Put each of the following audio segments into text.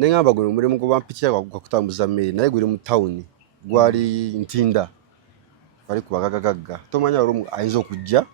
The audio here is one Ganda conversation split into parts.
nengamba gwe mulimu gwa mpitira kwa kutambuza mmere naye gwe mu town gwali Ntinda bali kubagagagga tomanya olumu ayinza okujja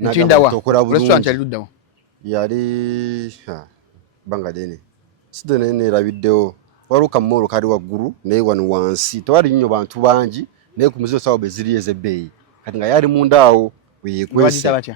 Ntinda wa restaurant yali luddawo yali bangadene sidene ne rabiddewo waruka mmoro kali waggulu naye wano wansi tewali nnyo bantu bangi naye ku muzizo sawa beziri ezebbeyi kati nga yali mundaawo weyekwese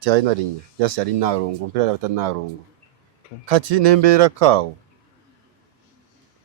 tyalina linnya yasi yali Naalongo mpera labata Naalongo kati nembeera kaawo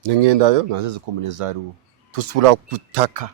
nengendayo nga nze zikomunezaaliwo tusula ku ttaka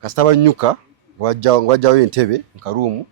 kasita banyuka wajjawo entebe nkaruumu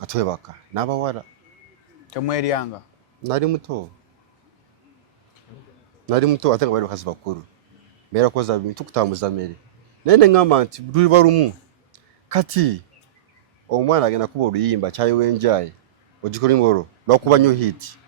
atwebaka n'abawala temweryanga nali muto ate nga bali bakazi bakulu mbeera koza bintu kutambuza mmere naye neŋŋamba nti luliba lumu kati omwana agenda kuba oluyimba kyayiwenjaye ogikolimolo lwakuba nnyo hiti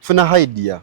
funa idea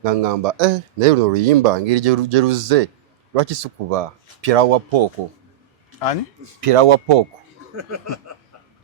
nga ŋŋamba naye luno oluyimba ngeri gye luzze lwaki sikuba Pirawa Poko ani Pirawa Poko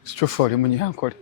sichofa oli munyankole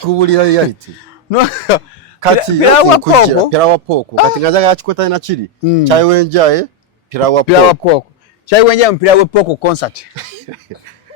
kubulira reality no kati Pirawa Poko kati ngazaga yakikota na kiri kyayiwenjaye Pirawa Poko kyayiwenjaye mu Pirawa Poko concert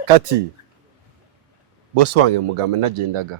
kati boss wange mugamba najendaga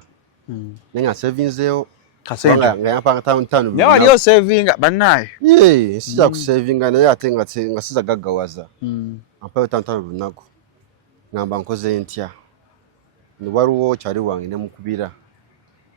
nenga savinzeo kasanga nga yapanga tanu ne waliyo savinga bannaye sija kusavinga naye ate nga siza gaggawaza ampayo tanu lunako ngamba nkoze ntya ndiwaruwo kyali wange ne mukubira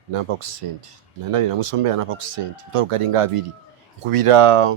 nampa ku sente nanayo namusomera nampa ku sente ntoro galinga abiri nkubira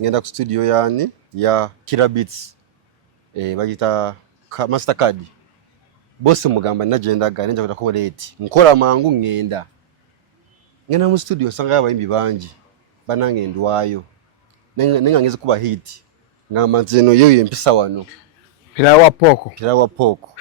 ngenda ku studio yani ya Killer Beats bagita Mastercard boss mugamba najendaga nenja kutakola late nkola mangu ngenda mu studio sanga abayimbi bangi banange ndwayo nenga ngeze kuba hit ngamba nzeno yeyo empisa wano Pirawa Poko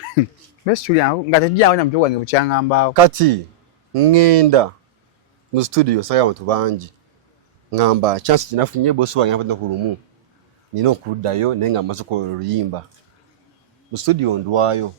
Messi yangu ngatajja wana mtoka nge buchanga mbao kati ngenda mu studio sanga abantu bangi ngamba chance kinafunye boss wange apata kulumu nino kuddayo nenga maziko oluyimba mu studio ndwayo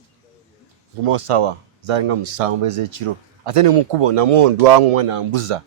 ngumo sawa zalinga musambo ezekiro ate ne mukubo namo ndwamu mwana ambuza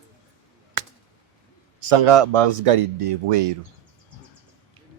sanga banzigalidde bweru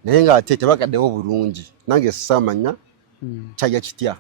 naye nga ate tebakaddewo bulungi nange samanya kyajja kitya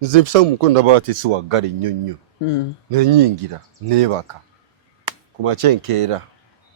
nze mpisa mu mukono babatesi waggale nnyo nenyingira nebaka ku makyenkeera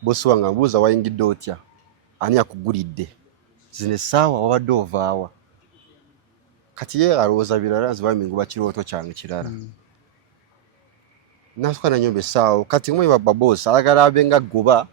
bosi wange ambuuza wayingidde otya ani akugulidde zino essaawa wabadde ovaawa kati ye alowooza birala nze bamingu bakirooto kyange kirala nasuka na nyombe essaawa kati mwe babosi ayagala abe nga goba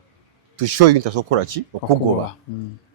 to show you ntasokola ki okugoba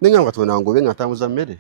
nenga nga tona ngobe nga tambuza mmere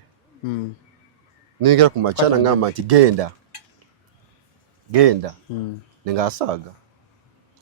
nengira ku machana ngamba nti genda nenga asaga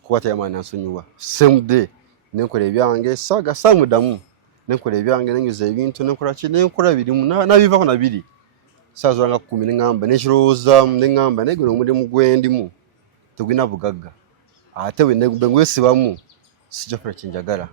kuwata yamana nsonyiwa same day nenkola ebyange saga samudamu nenkola ebyange nenyuza ebintu nenkola ki nenkola birimu nabivako na biri sazo nga 10 nengamba nekiroza nengamba negero omulimu gwendimu tugina bugagga ate we ngwesibamu sija kola kinjagala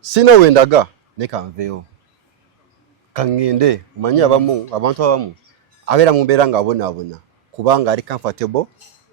sina wendaga nekanveyo kangende manya abantu abamu abera mu mbera nga abona kubanga ali comfortable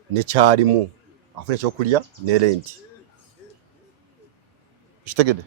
ne kyalimu afune kyokulya ne rent kitegede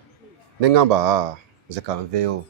nengamba nze kanveyo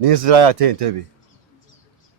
ninzira yate entebe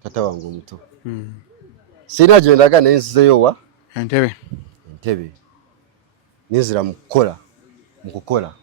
tata wangu omuto sina gyendaga nenzizeyo wa entebe ninzira mukukola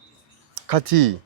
kati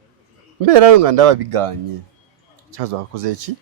mbeerayo nga ndaba biganye kyazo akoze eki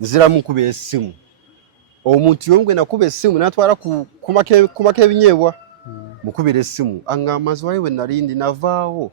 nzira mukuba essimu omuntu yomgwe nakuba essimu natwala kumaka ebinyeebwa mukubira essimu angamba nze waliwe nalindi navaawo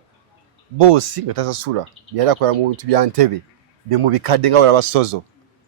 boosi nga tasasula byali akola mu bintu bya ntebe bye mu bikadde nga walaba sozo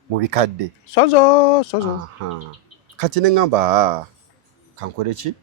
mu bikadde sozo kati neŋŋamba kankole ki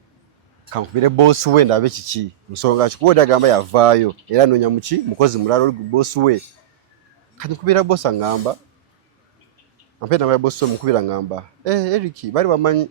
kankubire boosi we ndabe kiki nsonga kikuwodi agamba yavaayo era noonya muki mukozi mulala oli boosi we kati nkubira boosi aŋŋamba ampenda bali boosi we mukubira aŋŋamba Eric bali bamanyi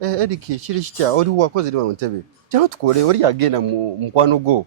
Eric kiri kitya oli wakoze ndi wano ntebe kyano tukole oli yagenda mu mukwano gwo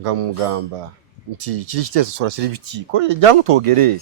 nga mugamba nti kiri kitya sosola kiri biki ko jangu twogere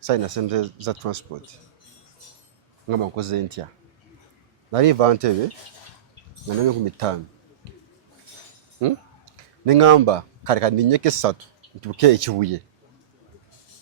saina sente za transport ngamba nkoze ntya nali va ntebe nga nabyo ku 5 nengamba kale kandinyeke 3 ntuke ekibuye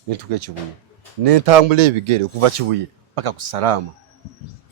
nituke ekibuye nentambula ebigere kuva kibuye paka ku Salama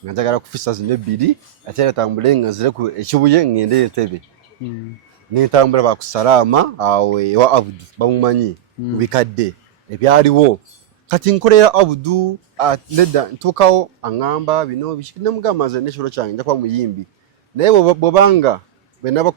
njagala kufisa zine 2 ate tambule ngazire ku ekibuye ngende Entebbe nentambula ba ku Salama awe wa Abudu bamumanyi bikadde ebyaliwo kati nkolera Abudu nedda ntukawo angamba bino bishikine mugamaze n'ekiro kyange njakwa muyimbi naye bobanga benaba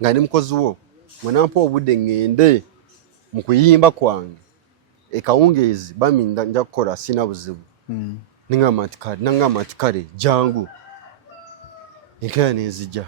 ngani mukozi wo mwanampa obudde ngende mu kuyimba kwange ekawungezi baminda nja kukola sina buzibu nangama ati kale jangu nkera nezija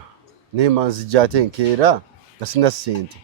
nemanzija ate nkera nga sina sente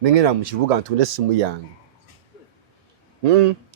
nengera mu kibuga ntunde essimu yange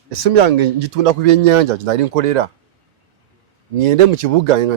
essimu yange njitunda ku byennyanja nali nkolera ngende mu kibuga nga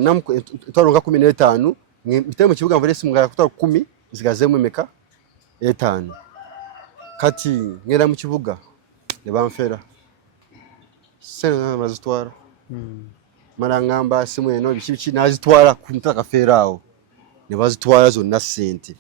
ntwalonga 15 mpite mu kibuga mvale essimu nga kutwala 10 zigazemu emeka 5 kati ngenda mu kibuga ne banfera sena bazitwara mara ngamba essimu eno biki nazitwara ku ntaka feraawo ne bazitwara zonna sente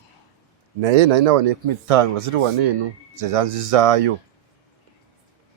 naye nalina wane 15 ziri wane eno zezanzizaayo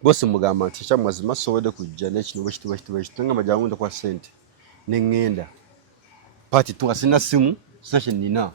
bose mugamba nti kya mazima sobode kujja n'ekino bwe ngamba jangu kwa sente nengenda pati tunga sina simu sina kyenina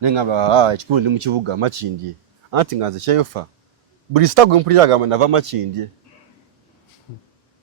nengamba ekikulu ndi mu kibuga makindye anti nganze kyeyofa buli sitagwe mpulira agamba nava makindye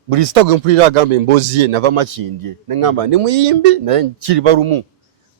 buli sitagwe mpulira agamba embozi ye nava makindye nengamba ndi muyimbi naye kiri balumu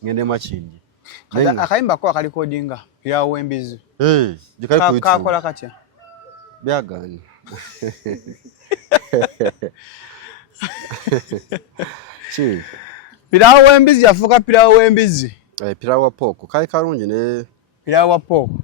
ngende makindye akayimba ko akalikodinga yawo embizi jikali kakola katya byagana chi pirawo embizi yafuka pirawo embizi pirawo poko kai karungi ne pirawo poko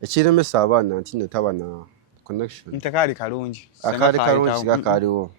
ekiremesa abana nti netaba na connection ntakali kalungi akali karungi gakaliwo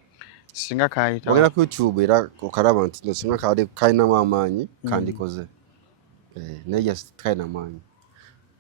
singa kaita bagenda ku YouTube era okaraba nti no singa kali kaina mamanyi kandi koze ne yes kaina mamanyi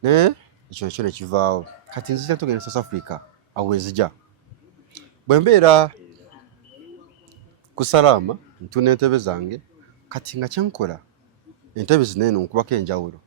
ne ekyo kivaawo kati nzija tugenda South Africa awezija bwembeera ku Salama ntune Entebbe zange kati nga kyankola Entebbe zinene nkubako enjawulo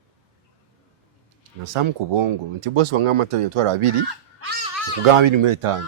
nasamu ku bongo nti bosi wange amatebbe yatwala 2 nkugamba 25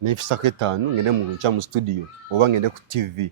nefisako 5 ngende mu ncha mu studio oba ngende ku TV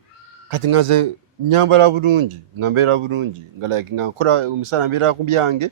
kati ngaze nyambala bulungi ngambera bulungi nga like ngakola umisana mbera ku byange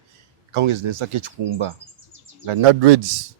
kamugezi nsake ekikumba nga na dreads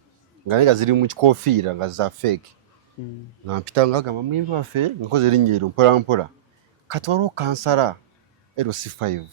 nga nega ziri mu kikofiira nga za fake ngampita ngagamba mwimbi wafe nkoze linnyero mpola kati waliwo kansala LC5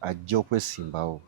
ajja okwesimbawo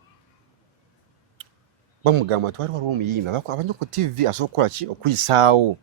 bamugamba waliwo omuyimbi abanya ku TV asobola ki okuyisaawo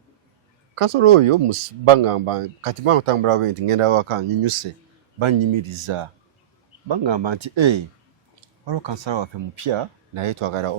kansala oyo bangamba kati bamutambula bwe nti ngenda waka nyinyuse banyimiriza bangamba nti waliwo kansala waffe mupya naye twagala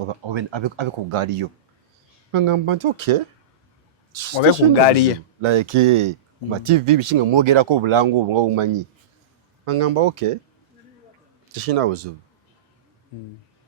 abe ku gaaliyo ngamba nti okay obe ku gaaliye like ba TV bishinga mwogerako obulango obwo obumanyi ngamba okay tishina buzubu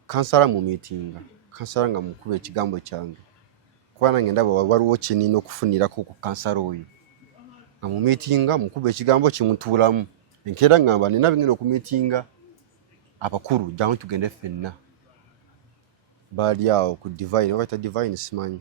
kansala mu meetinga kansala nga mukube ekigambo kyange kwana ngenda waliwo kinini okufunirako ku kansala oyo nga mu meetinga mukube ekigambo kimutulamu enkera ngamba nina bingeno ku meetinga abakuru jangu tugende fenna bali awo ku divine wata divine simanyi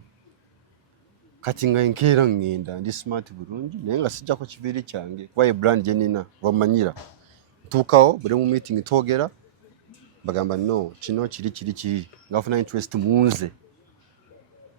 kati nga enkera ngenda ndi smart bulungi naye nga sijja ko kibiri kyange kwaye brand jenina wamanyira tukawo buli mu meeting togera bagamba no kino kiri ngafuna interest munze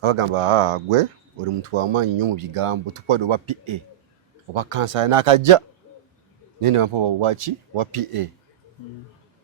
abagamba gwe oli muntu wamanyi nnyo mu bigambo tukwado wa PA oba kansala nakajja nene bampa wachi wa PA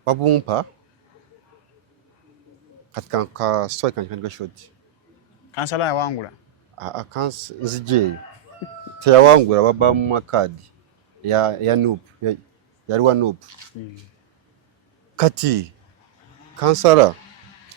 babumpa katika ka strike kan shot kansala ya wangula nzije teya wangula baba mu makadi ya noob yaliwa noob kati kansala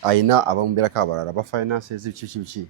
aina abamumbera kabarara ba finances biki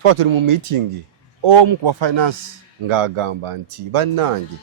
twa tuli mu meeting omu ku finance ngagamba nti bannange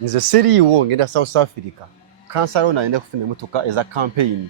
nze seriwo ngenda South Africa kansala naenda kufuna emotoka eza campaign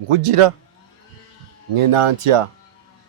nkujira ngena ntya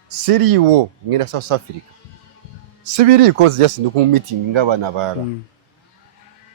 seriwo ngenda South Africa sibiri cause just ndi ku meeting ngabana bara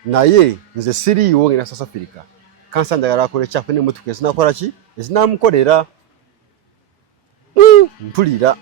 naye nze seriwo ngenda South Africa kansa ndagala akole kyafe ne mutuke zinakola ki ezinamukolera mpulira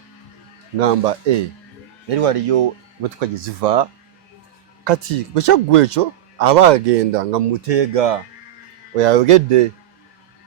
ngamba yali waliyo motoka giziva kati bwe kyaggwa ekyo aba agenda nga muteega oyo ayogedde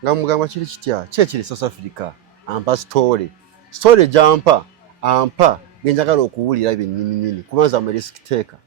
nga mugamba kiri kitya kiri South Africa ampa story jampa ampa genjagala okuwulira byennyini kubanza mu risk taker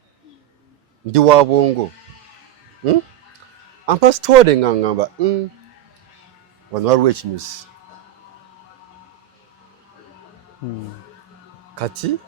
ndi wa bwongo ampa story nga ngamba wano waliwo ekinyusi kati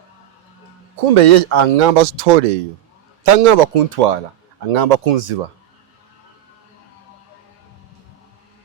kumbe ye angamba story eyo tangamba kuntwala angamba kunziba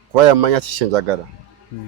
kwa yamanya kishenjagala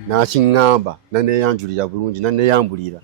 nakingamba naneyanjulira bulungi naneyambulira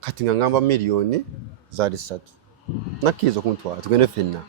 kati ngamba milioni za 3 nakizo kuntwala tugende fenna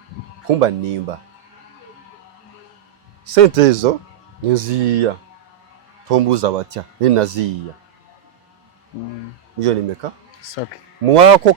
kumba nimba sente ezo nziya tombuza batya ninaziya milioni meka saki muwako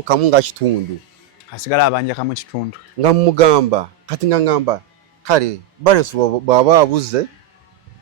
kamu nga kitundu asigala abanja kamu kitundu nga mugamba kati ngamba kale balance baba abuze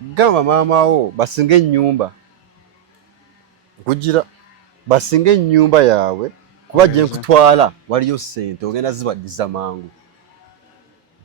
gamba mamawo basinge nyumba kugira basinge nyumba yawe kuba je nkutwala waliyo sente ogenda zibadiza mangu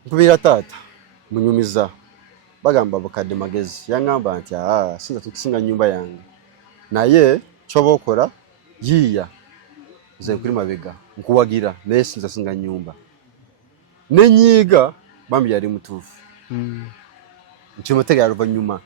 nkubira tata munyumiza bagamba bakade magezi yangamba nti sinza tukisinga nyumba yange naye choba okora yiya nze kuri mabega nkuwagira naye sinza singa nyumba nenyiga bambi yali mutufu ntimutega yaruva nyuma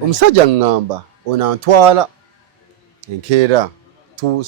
omusajja ngamba ona ntwala enkeera tu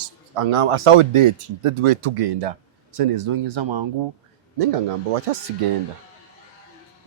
asawo date tedwe tugenda sene zongeza mangu nenga ngamba wacha sigenda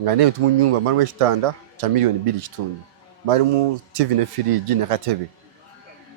ngane mtu mu nyumba mali ekitanda cha milioni 2 kitundu mali mu TV ne fridge ne katebe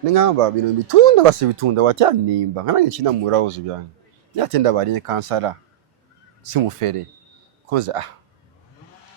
ningamba bino bitunda basi bitunda wacha nimba ngana ngikina mu rawuzi byange yatenda bali kansara simufere koze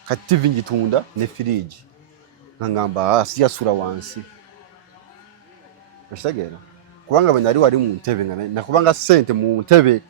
ka TV ngitunda ne fridge ngamba siya sura wansi ashagera kubanga banyari wari mu ntebe ngana nakubanga sente mu ntebe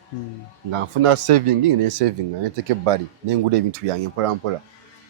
nga mfuna saving ne saving neteke bari nengure ibintu byange mpola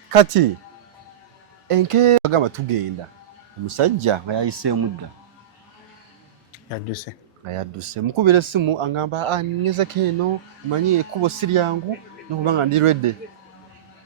kati enke bagamba tugenda umusajja ngayise mudda yaduse mukubira simu angamba ngeze keno manyi kubo siri yangu nokubanga ndi ready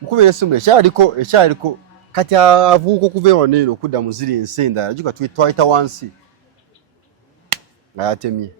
mukubira simu ekyariko kati avuko kuvewa neno kudda muziri ensenda ajuka twita wansi ngayatemye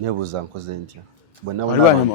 nebuza nkoze ntya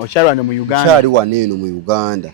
ocharwane mu Uganda chari waneno mu Uganda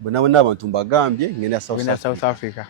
bona abantu mbagambye ngene South Africa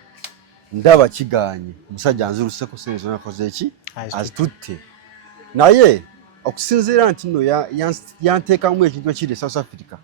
ndaba kiganye umusajja anziruse ko senzo nakoze iki azitutte naye okusinzira nti no yanteka mu ekintu ekiri South Africa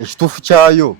ekitufu kyayo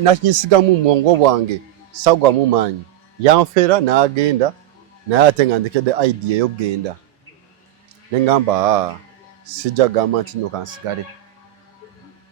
nakinsiga mu mwongo bwange sagwa mu manyi yanfera naagenda naye atenga ndikede idea yo genda nengamba sijja gama nti no kansigale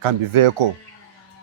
kambiveko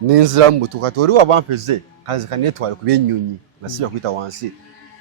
ninzira mbutuka tori wabampeze kazi kanetwale kubyenyunyi ngasibya kwita wansi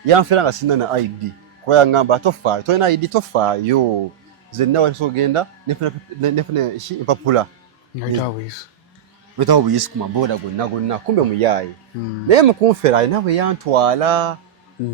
yanfera nga sinna na ID kwa yangamba tofa to na ID tofa yo zenna waso genda nefune shi impapula wita obuyisi kuma boda gonna kumbe muyayi naye mukumfera nawe yantwala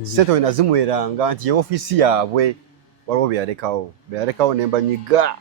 sente we nazimweranga nti ofisi yabwe waliwo byalekawo nemba nyiga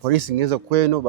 polisi ngeza kweno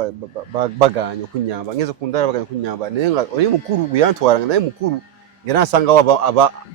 baganya kunyamba ngeza kundara baganya kunyamba naye nga oli mukuru guyantwala naye mukuru ngera nsanga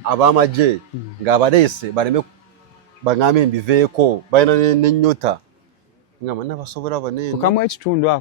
abamaje nga abalese bareme bangambe mbiveeko bayina nenyota ngama nabasobora banene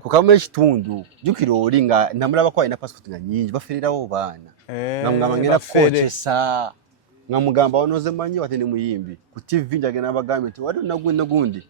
kukamwe ekitundu jukiro oli nga namulaba kwa ina passport nga nyingi bafererawo baana ngama ngena kochesa ngamugamba onoze manyi watene muyimbi ku TV njagena bagambe nti wali nagundi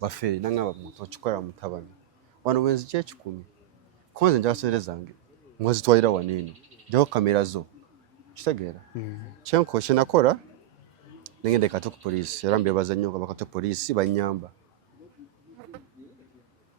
bafe nangaba muntu okikora mutabana wano wenzi kye 10 konze njaserezange mwazi twalira wanene jaho kamera zo kitegera chenko kinakora nengende kato ku police yarambiye bazanyo bakato police banyamba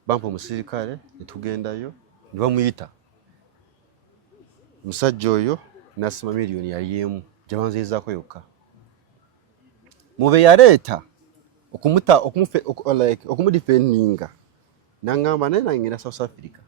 bampo musirikale nitugendayo ndibamuyita musajja oyo nasima milioni yaliemu jamanziza ko yokka mube yareta okumudefendinga nangamba nena ngina South Africa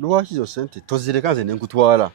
lwaki zo sente tozireka nze nenkutwala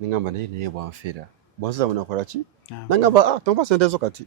ningamba naye bwanfera bwansiza munakola ki nangamba tompa sente zo kati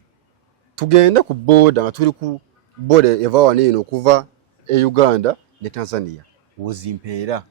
tugende ku boda nga tuli ku boda eva wanino okuva e Uganda ne Tanzania wozimpeera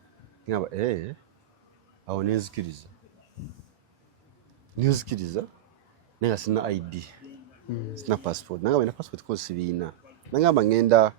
ningamba awo nenzikiriza nenga sina ID sina passport nangamba na passport ko sibina nangamba ngenda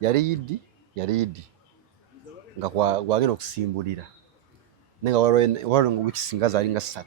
yali yidi nga gwagenda okusimbulira nenga waro ngo wikisingaza ali nga 3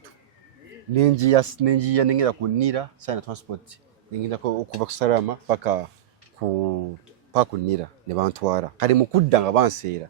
nenjiya nengera kunira sana transport nengenda okuva ku Salama paka kunira ne bantwara kali mukudda nga banseera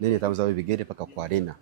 nene tamuza bigere paka ku arena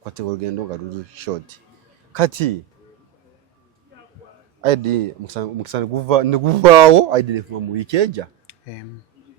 kwate urugendo nga ruru short kati ID mukisana guvaawo ID ne mu wikeja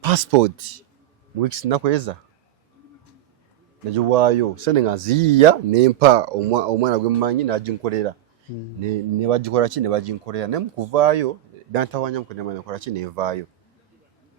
passport mu wikisi nakweza najuwayo sende ngaziya nempa omwana gwe mmanyi najinkolera ne bagikora ki ne baginkolera ne mukuvaayo dantawanya mukone mwana kola ki ne vaayo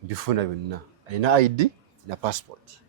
bifuna byonna alina ID na passport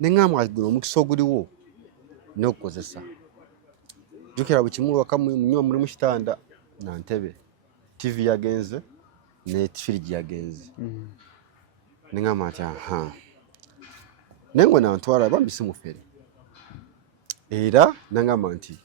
nengamwa guno mukisoguliwo nokozesa jukira bukimu wakamu nyuma muri mushitanda na ntebe TV yagenze ne fridge yagenze nengama ati nengo na ntwara bambise mufere era nangama nti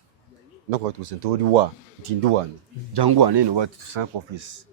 nako tusentori wa ntinduwano jangu wanene wati tusana ku office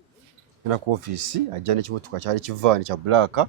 na ku office ajane kimotuka cyari kivani cha black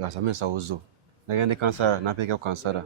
ngasamene sawozo nagende kansara napeka ku kansara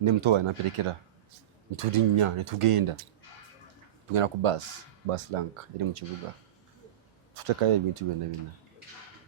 ne mtowa naperekera ntudinya netugenda ku bus lanka iri mu kibuga tutakaye ibintu bina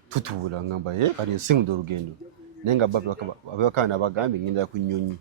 tutubula ngamba ari nsimu do rugendo nenga abakana bagambi nginda kunyonyi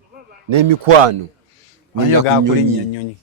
nemikwano nyaga kuri nyonyi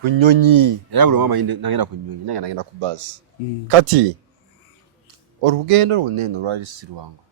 kunyonyi era buli mama nagenda kunyonyi nagenda ku bus kati orugendo runene rwari sirwango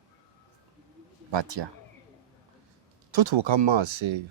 batya tutubuka mase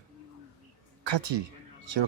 kati kino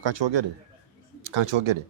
kanchogere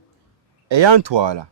eyantwala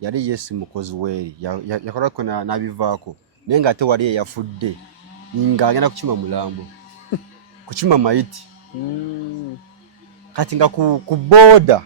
yali Yesu mukozi weri yakora ko nabivako nenga ate wali yafudde nga agenda kuchima mulambo kuchima maiti kati nga ku boda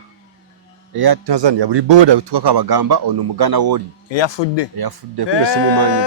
eya Tanzania buli boda tukaka abagamba ono mugana woli eyafudde kumbe simumanyi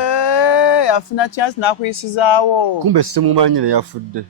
afuna chance nakwisizawo kumbe simumanyi ne yafudde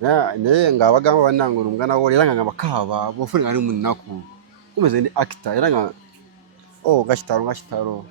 naye nga abagamba banango mugana woli era nga bakaba bofuna ali munnaku kumbe zende actor era nga gashitaro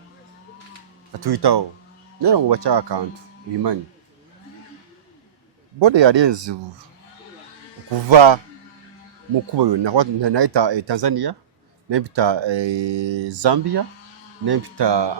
atuitaho nero ngo bacha account bimanyi bode yali enzibu kuva mukubo yonna naita Tanzania nempita Zambia nempita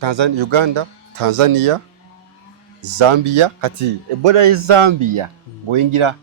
Tanzania Uganda Tanzania Zambia kati eboda ya Zambia boingira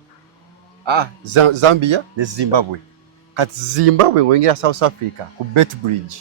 Zambia ne Zimbabwe kati Zimbabwe ngoingira South Africa ku Beitbridge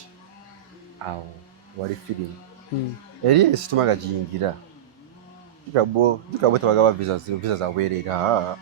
awo wali film eri situmaga jingira dikabo tabagaba visa za werera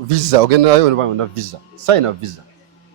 visa ogenda nayo na visa sign a visa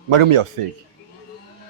marimu ya fake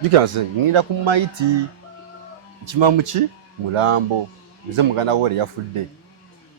dikanze ngira ku maiti kimamuki mulambo nze mugana wore yafudde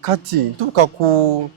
kati ntuka ku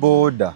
boda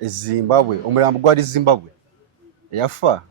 Zimbabwe omulambo gwali Zimbabwe yafa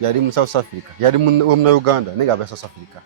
yali mu South Africa yali mu Uganda nenga aba South Africa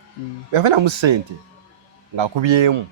yafuna mu sente ngakubyemu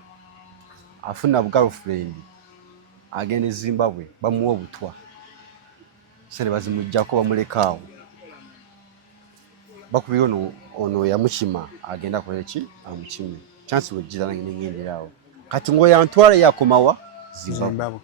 afuna girlfriend agende Zimbabwe bamuwa butwa sene bazimujjako bamulekaawo bakubiro ono yamuchima agenda koleki amuchime chance wejira nange ngenderawo kati ngo yantwala yakomawa Zimbabwe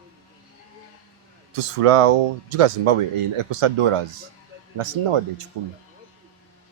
tusulao juga Zimbabwe ekosa dollars nga sinna wadde 10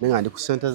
nenga ndi ku sente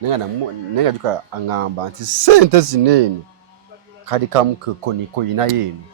nenga duka angamba nti sente zinene kadi kamuko niko ina yenu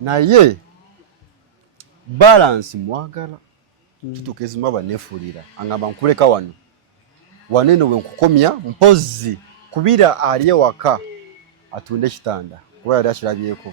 naye balance mwagala tutuke Zimbabwe nefulira angamba nkuleka waneno we nkukomya mpozi kubira aliye waka atunde kitanda kuba yali akirabyeko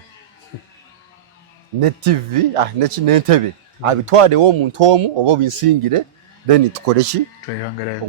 ne TV n'entebe abitwade wo muntu omu obo binsingire then tukoreki tweyongere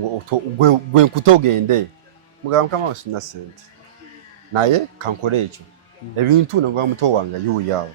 gwe nkutogende mugamba kama usina sente naye kankole ekyo ebintu nga muto wange yuyawo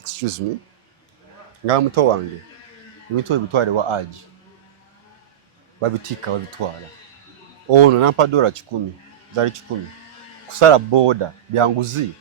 excuse me nga muto wange ebintu ebitwale wa aji babitika babitwala ono nampa $10 zali 10 kusala boda byanguzi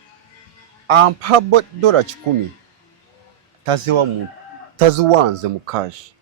ampa $10 taziwa mu taziwanze mu cash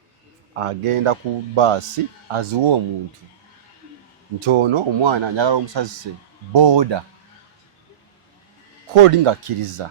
agenda ku basi aziwa omuntu ntono omwana nyala omusazise boda kodi ngakiriza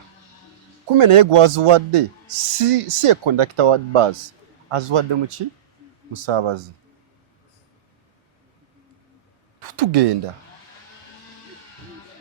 kume naye gwaziwadde si conductor wa bus aziwadde muki musabazi tugenda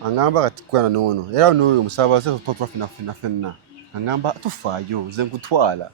angamba kati kwana nono era n'oyo musabazi totwafina fenna angamba tufaayo ze nkutwala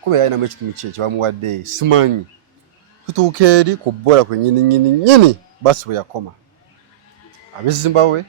kuba yalina mu ekikumi kye bamuwadde simanyi tutuuka eri ku bbola kwe nyini basi bwe yakoma ab'eZimbabwe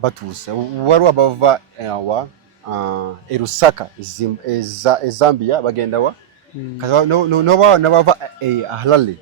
batuuse waliwo abava awa Lusaka Zambia bagenda wa nabava Harare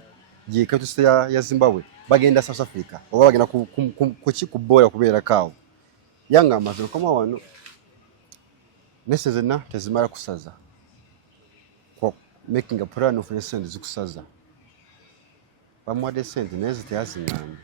yekatuse ya Zimbabwe bagenda South Africa oba bagenda ku bbola kubeera kaawo yanga amaze koma wano nese zena tezimala kusaza kwa making a plan of sente zikusaza bamuwadde sente naye ziteyazingambye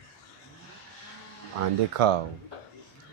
andekaawo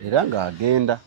era ng'agenda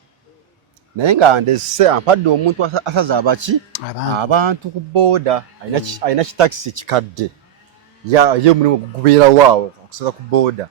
naye ng'andese ampadde omuntu asaza abaki abantu ku booda alina kitakisi kikadde ye omulimu gubeera waawo okusaza ku booda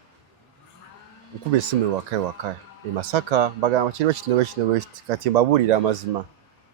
nkuba esimu ewaka e Masaka bagamba kiriwo kino kati mbabuulira amazima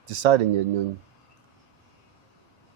tisaalinye ennyonyi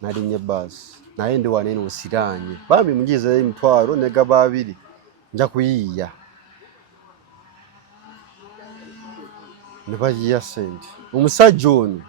nalinnya ebbaasi naye ndi wano eno osiraanye bambi munjiizeeyo emitwalo negaba 2 nja kuyiiya ne bayiiya sente omusajja ono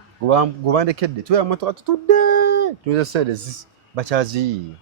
gubandekedde tuya motoka tutudde tuze sente bakyaziyiiya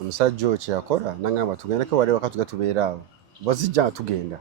omusajja oyo kyeyakola nangamba tugendeko wali waka tuge tubeera awo bazijja nga tugenda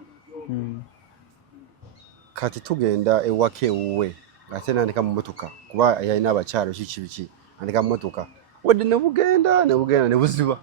kati tugenda ewaka ewuwe ate nandika mu motoka kuba yalina abakyalo kiki andika mu motoka wadde ne bugenda ne buziba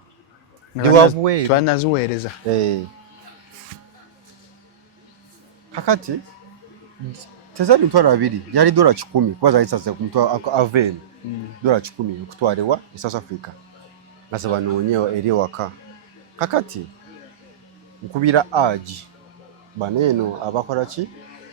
twanaziweereza kakati tezali mitwalo 2 yali $10 kuba zali saze ku mutwa aven $10 okutwalibwa e South Africa ngase banoonyewo eri waka kakati nkubira aji baneeno abakola ki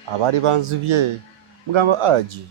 abali banzibye mugamba aji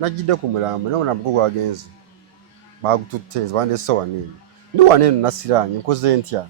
najjidde ku mulambo naye omulambo gwagenze bagututte bandese waneeno ndi waneeno nasiranye nkoze ntya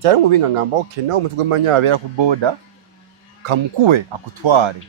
kyali mubinga ngamba okay nawe omuntu gwemanya abeera ku booda kamukube akutwale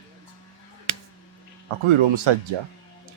akubira omusajja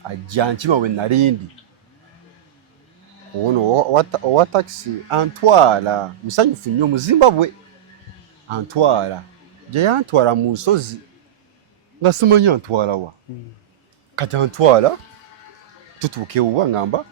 ajja nkima we nalindi ono owa taxi antwala musanyufu nnyo mu Zimbabwe antwala gye yantwala mu nsozi nga simanyi antwala wa kati antwala tutuuka ewuwa ngamba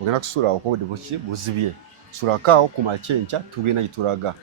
ogenda kusuula awo kobudde buzibye sulakaawo ku makyenkya tugenda gye tulaga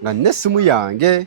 nga n'essimu yange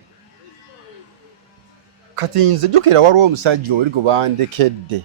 kati nze jjukira waliwo omusajja oli gwe bandekedde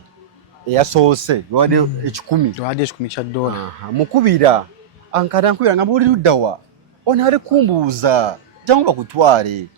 eyasoose wadde 10 kya dola mukubira ankada nkubira ngamba oli ludda wa ono ali kumbuuza jangu bakutwale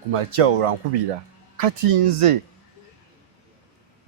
ku makya olwankubira kati nze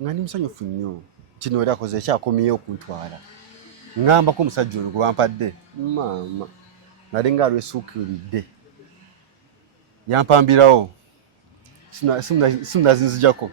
nga ndi musanyufu nnyo kino oli akoze ekyakomyeyo okuntwala ngambako omusajja ono gwe bampadde maama nali nga alwesuukiridde yampambirawo simunazinzijako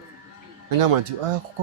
nangamba nti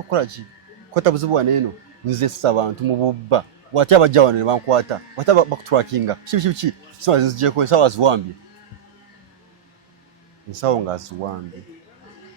kola ki kwata buzibu waneeno nze sisa abantu mu bubba wati abajja wano ne bankwata wati bakutwakinga kiki simunazinzijeko ensawo aziwambye ensawo ng'aziwambye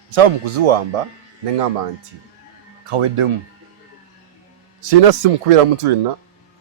ensawo mu kuziwamba nengamba nti kaweddemu sirina simu kubira muntu wenna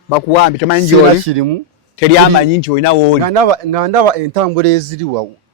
bakuwambye tomanyi gy'oli kirimu teri amanyi nti olina wooli nga ndaba entambula eziri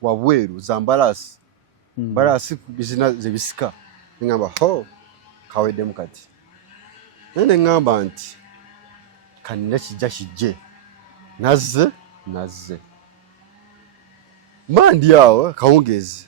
wabweru za mbalaasi mbalaasi bizina zebisika nengamba ho kaweddemu kati naye nengamba nti kanira kijja kijje nazze mandi awo kawungezi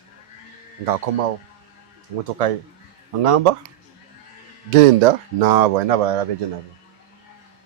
ng'akomawo emotoka ye angamba genda naabo alina abalala bejo nabo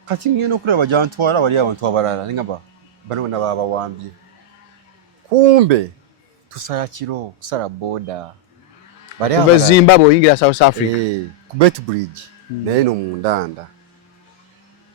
kati ngenda okulaba gyantwala wali abantu abalala nengamba bano baba wambye kumbe tusala kiro kusala boda bali kuva Zimbabwe oyingira South Africa ku Bet Bridge naye no mu ndanda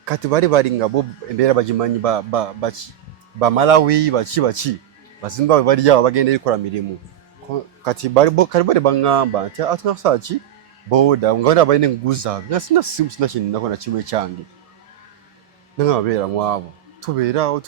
kati bali nga bo embeera bagimanyi ba Malawi bachi bazimbabwe bali jawo bagenda ekola mirimu kati bali bangamba nti atunasaki boda ngabona balina enguza nasina simu sina kintu nako na kimwe kyange nanga beera mwabo tubeerawo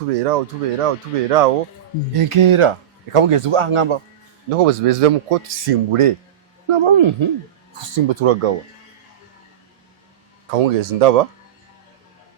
enkeera ekamugezi ngamba nako bwezibezwe mu kotu simbule ngamba tusimbe turagawa kamugezi ndaba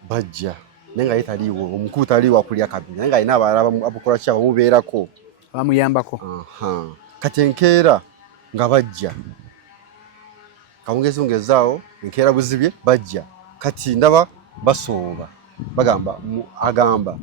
bajja nenga yetaliwo omukulu taliwo akulya kabiri nenga ina abalaba abukola kya bamubeerako bamuyambako kati enkeera nga bajja kamugezi ngezaawo enkeera buzibye bajja kati ndaba basooba agamba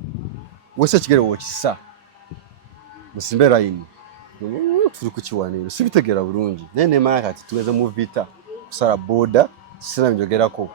wese kigere wokisa musimbe line tuli kukiwaniro sibitegera bulungi nene maya kati tuweze mu vita kusala boda sina njogerako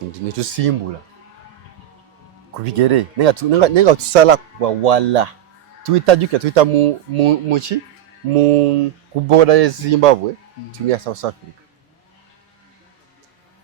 ndi tusimbula kubigere nenga tusala kwa wala tuitajuke tuita mu kuboda ya Zimbabwe tumia South Africa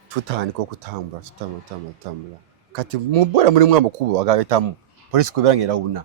tutandika okutambula tutambula kati mu boda muri mwambo kubo agabetamu polisi kubirangera una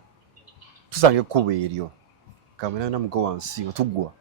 tusange kubo eryo kamera na mugo wansi otugwa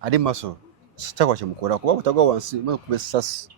ali maso sitakwa chemukora kuba butagwa wansi mwe kubesasi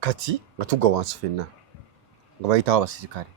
kati ngatugwa wansi fena ngabayita abasirikare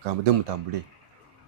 kamudde mutambule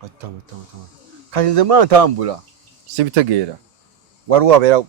batambula kati nze ntambula sibitegera waliwo abeera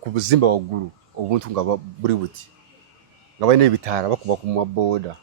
ku buzimba waggulu obuntu nga buli buti nga balina ebitaala bakuba ku maboda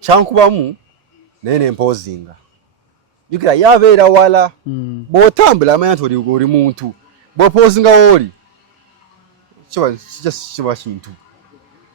kyankubamu naye nempozinga yukira yabeera wala bw'otambula amanya nti oli muntu bw'opozinga woli kiba kintu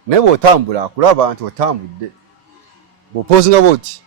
naye bw'otambula akulaba nti otambudde bw'opozinga bwoti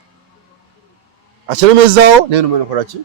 akiremezaawo naye nomanya kola ki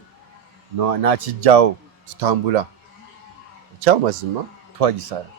n'akijjawo tutambula ekyamazima twagisala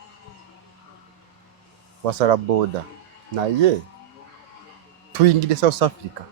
wasala boda naye tuyingire South Africa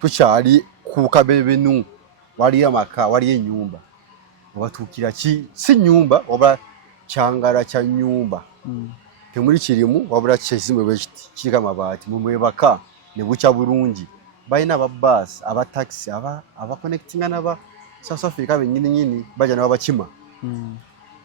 tukyali ku kabebenu waliyo amaka waliyo ennyumba wabatuukira si nyumba wabula kyangala kya nyumba temuli kirimu wabula kyezimwe bwekiti kiriko amabaati mumwebaka ne bukya bulungi balina ababaasi abataxi abaconnectinga naba South Africa bennyini bajja nababakima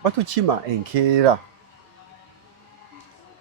batukima enkeera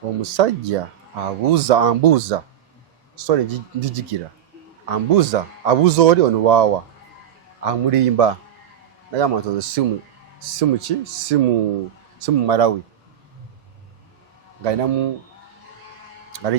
omusajja ambuuza sorry ndijigira abuuza oli ono waawa amulimba nagamba nti simu Malawi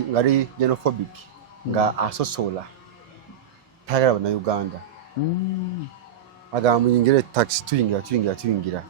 ngali xenophobic nga asosola tayagala bannayuganda agamba muyingire taxi tuyingira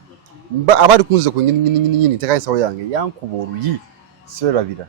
abali kunze ku nyini tekanyisawo yange yankuba oluyi siberabira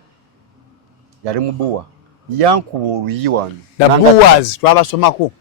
yali mubuwa yankuba oluyi wano buwas twabasomako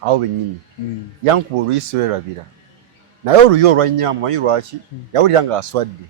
awo bennyini yankuba oluyi siberabira naye oluyi olwanyama manyi lwaki yawulira nga aswadde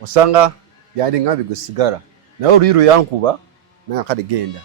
osanga yandi ngambi gwe sigara naye oluyi lwe yankuba nanga kale genda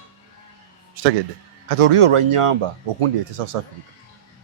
kitegedde kati oluyi olwanyamba okundeeta South Africa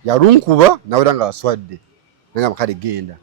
yalunkuba nawulira nga aswadde nanga kale genda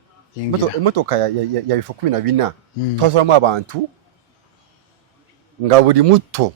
emotoka ya bifo 14 twasolamu abantu nga buli muto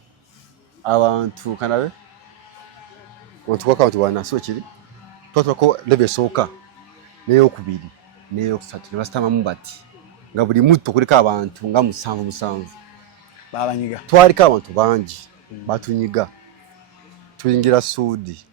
abantu kanabe ontukwaka wana kiri twatulako lebe esooka n'eyokubiri n'eyokusatu ne basitamamu bati nga buli muto kuliko abantu nga 7 babanyiga twaliko abantu bangi batunyiga tuyingira suudi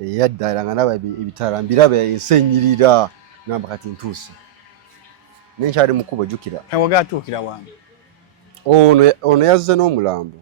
eyaddala nga naba ebitala mbiraba ensenyirira namba kati ntuuse nenkyali mukubo jukira waga atuukira wange ono yazze n'omulambo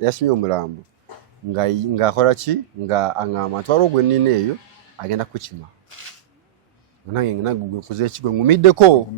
yasimye omulambo nga akola ki nga aŋŋamba ntwala ogwennina eyo agenda kukima nange nkuze ekigwe ngumiddeko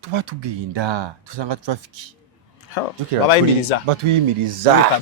tuba tugenda tusanga trafiki batuyimiriza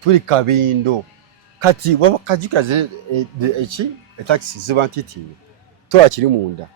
tuli Kabindo kati kajikaze etaxi ziba ntitiine tola kiri munda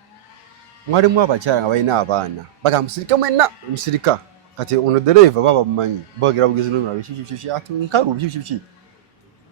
mwalimu abakyala nga balina abaana bagamba musirika mwenna omusirika kati ono driver baba mumanyi bagira bugezi no mulabe chichi ati nkaru chichi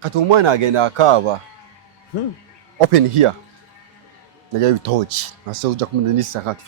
kati omwana agenda akaaba open here naja bitochi nase uja kumunisa kati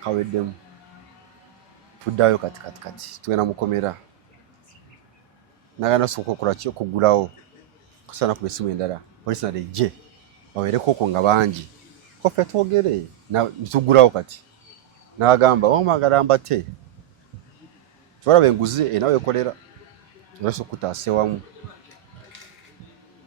kaweddemu tuddayo kati tugenda mukomera nagana soko kola kyo kugulawo kusana ku besimu endala polisi na deje bawereko ko nga bangi kofe twogere na tugulawo kati nagamba omagala mbate twala benguzi nawe kolera naso kutase wamu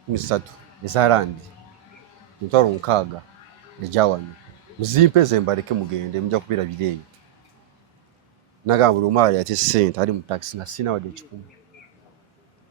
misatu ezarandi ntwaro nkaga ejawani muzimpe zembaleke mugende mujja kupira bireyo nagamba lumali ati sent ali mu taxi na sina wade chikumi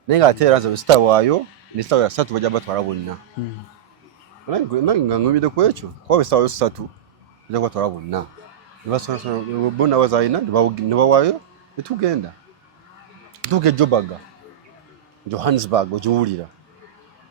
nenga atera zo star wayo ni star ya satu bajja batwala bonna nanga ngubide kwecho kwa star ya satu bajja batwala bonna nibasona bonna wazaina nibawayo etugenda tuge Jobaga Johannesburg ojulira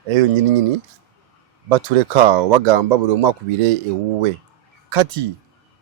eyo nyini batuleka bagamba buli omwaka kubire ewuwe kati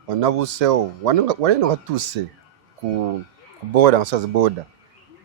onabuseo waneno katuse ku boda ngasazi boda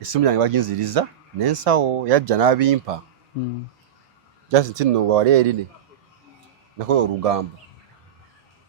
esimu yange baginziriza nensawo yajja nabimpa just ntino wale erine nako rugamba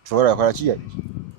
tubara yakala kiya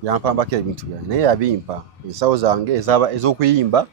yampamba kile bintu byange naye yabimpa ensawo zange ezaba ezokuyimba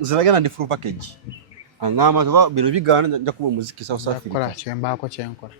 ziragana ndi full package angama tuba bino bigana nja kuba muziki South Africa kola chembako chenkola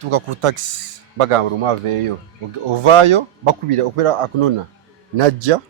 tuka ku taxi bagamba rumaveyo ovayo bakubira okwera akunona najja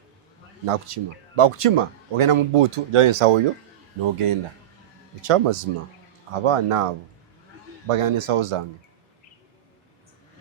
nakukima bakukima ogenda mu butu jayo ensawo yo nogenda ekyamazima abaana abo bagana ensawo zange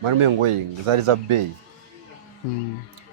marume ngoye ngazali za bay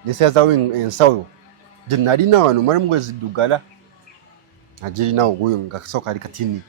nese za ensawo dinalina wano marume ngwezi dugala ajirina oguyo ngakasoka ali katini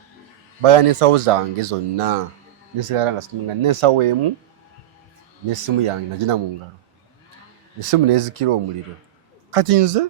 bagana ensawo zange zonna nesigara ngasimunga nensawo emu nesimu yange najina mu ngalo nesimu nezikira omuliro kati nze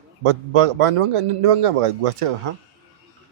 bantu nibangamba gwate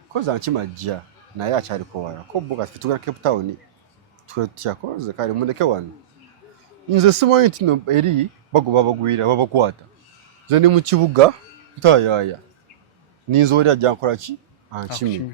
koza nkimajja naye akyali ko wala ko buka tugana Cape Town tutya koza kale mundeke wano nze simanyi ntino eri bagoba bagwira babakwata nze ni mu kibuga ntayaya ninzori ajjankola ki ankimi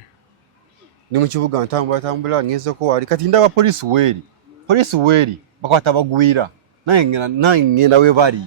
ni mu kibuga ntambula ngeze ko wali kati ndaba police weri bakwata bagwira nangenda we bali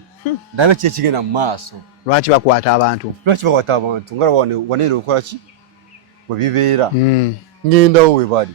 ndabe kye kigenda mu maaso lwaki bakwata abantu ngala wanero okola ki bwe bibeera ngenda we bali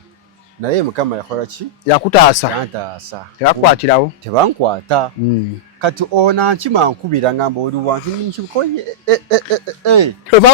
naye mukama yakola ki yakutaasa yakwatirawo tebankwata kati ona nkima nkubira ngamba oli wantu ninchikoye tova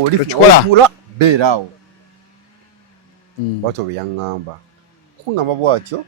oli kikola beerawo bato byangamba kungamba bwatyo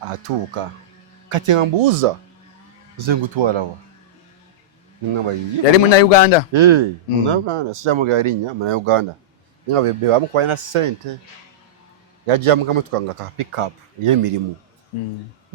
atuuka kati ngambuuza zengutwalawa ngamba yali muna Uganda muna Uganda sijamugalinya muna Uganda ngabe bebe bamukwanya sente yajja mukama tukanga ka pick up yemirimu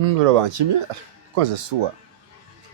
ngoro banchimye konze suwa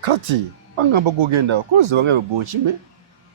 kati bangamba gogenda konze bangabe bonchime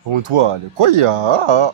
ontwale koya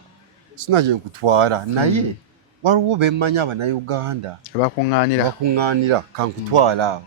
sinaje kutwara naye waliwo bemmanya abana Uganda bakunganira kankutwala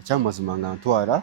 ekyamazima nga ntwala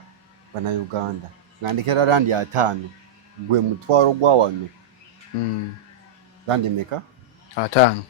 bana Uganda ngandikira randi 5 gwe mutwaro gwa wano randi meka 5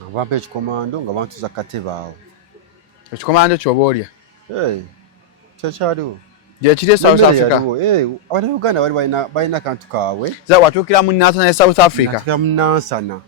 ngabampe ekikomando nga bantu za katebaawo ekikomando kyobolya kyachaliwo je kiri South Africa abana Uganda bali bayina kantu kawe za watukira mu Nansana South Africa natukira mu Nansana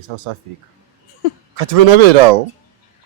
South Africa kati bwe nabeerawo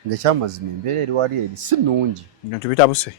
ngekyamazima embeera eri wali eri si nnungi bintu bitabuse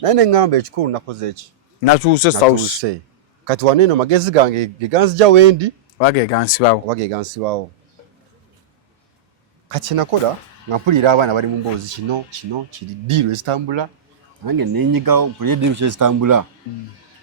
naye nengamba ekikulu nakoze eki natuuse South kati waneno magezi gange geganzija wendi wagegansibawo kati nakola ngampulira abaana bali mu mboozi kino kiri diiro ezitambula nange nenyigawo mpulira diiro kyezitambula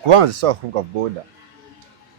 kubanga zisobola kuvuga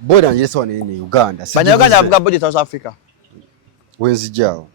boda njese wanene Uganda Banyaganda avuga boda South Africa wenzijao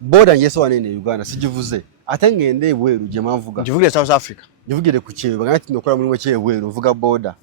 boda njese wanene Uganda sijivuze ate ngende ebweru gye mavuga njivugire South Africa njivugire ku kyebe ngati nokola mulimu kyebweru mvuga boda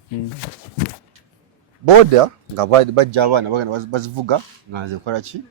boda nga bajja abana bagana bazivuga ngaze kola ki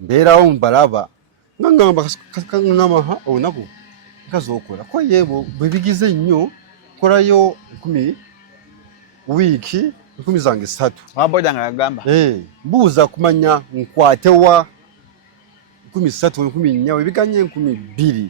mberawo mbalaba ngamba onaku kazokola ko yebo bebigize nnyo korayo 10 wiki 10 zange 3 ababoda nga agamba mbuuza kumanya nkwatewa 13 14 ebiganye 12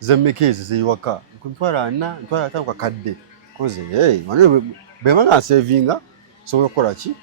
zemmekezi ziwaka kuntwala 4 ntwala 5 kakadde koze wano bemanga savinga so okola ki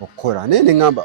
okola nene ngamba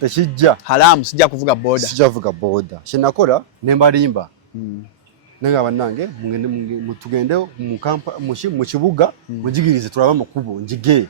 tekijja haramu sijja kuvuga boda kyenakola nembalimba nanga bannange tugende mu kibuga mujigirize tulaba makubo njige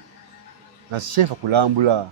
na shefa kulambula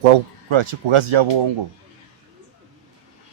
kwa kugazi ya bongo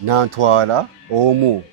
nantwala omu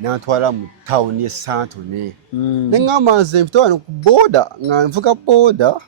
nantwala mu town ye Santone nengamba nze mpitwana ku boda nga nvuga boda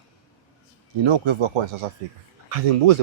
nino kwevuga kwa South Africa kati mbuze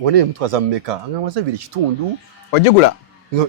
wone mutwaza mmeka ngamba se bili kitundu wajigula ngo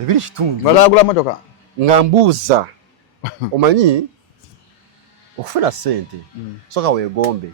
ebili kitundu balagula motoka ngambuza omanyi okufuna sente soka wegombe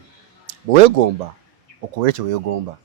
bwegomba okuweche wegomba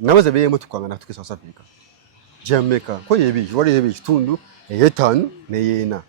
namaze beye motoka ngana tuke South Africa Jamaica ko yebi wali yebi kitundu eyetanu neyena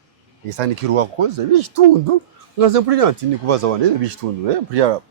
isanikirwa koze yebi kitundu ngaze mpulira nti nikubaza wane yebi kitundu mpulira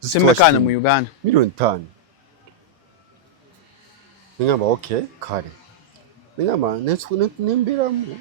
zisemekana mu Uganda milioni 5 ngamba okay kale ngamba nembira mu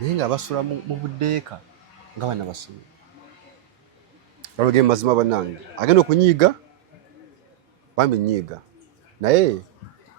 nenga basula mu budeka ngabana basula Abage mazima banange agenda kunyiga bambi nyiga naye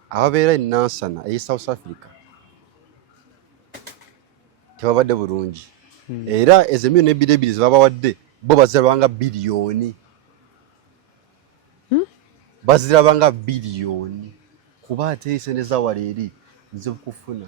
ababera inansana e South Africa tebabadde bulungi era ezemyo ne bidebiri babawadde bo bazirabanga biliyoni bazirabanga biliyoni kuba ate isendeza waleri nze kufuna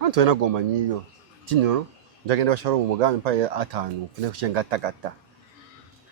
anto ena gomanyiyo tinyo njagenda basharo mu mugambi mpaye 5 kune kuchenga takata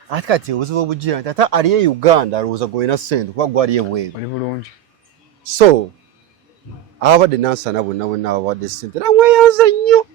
atakati ubuzibo bujira tata aliye Uganda aruza goina sente kuba gwaliye bwe bali bulungi so abade nansa nabo abade sente namwe yanze nnyo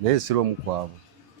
naye siro mukwabo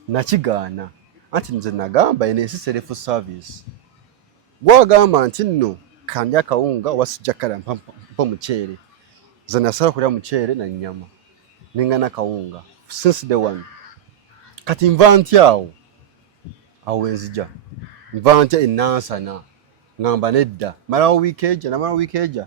nakigana anti nze nagamba ene self service gwagamba anti nno kandi akawunga wasijja kala mpa muchere zana sara kulya muchere na nyama ningana kawunga since the one kati mvanti yawo awenzija mvante inansana ngamba nedda mara weekeja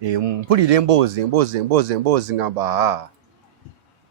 mpulire mbozi ngamba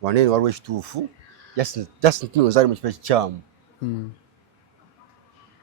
wanene waliwo ekituufu just ntino zali mu kifo kyamu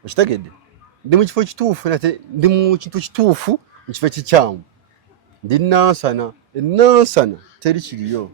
okitegedde ndi mu kifo kituufu nate ndi mu kintu kituufu mu kifo kyamu ndi nansana teri kiriyo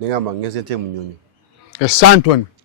ningamba ngeze nte munyonyi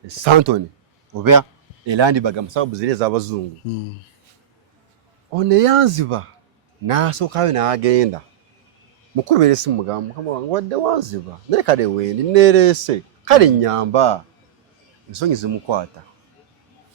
Santone oba elandi bagamba sababu zile z'abazungu one yanziba nasokayo naagenda mukuru beresi mugamba kama wangu wadde wanziba naye kale wendi nerese kale nyamba nsonyi zimukwata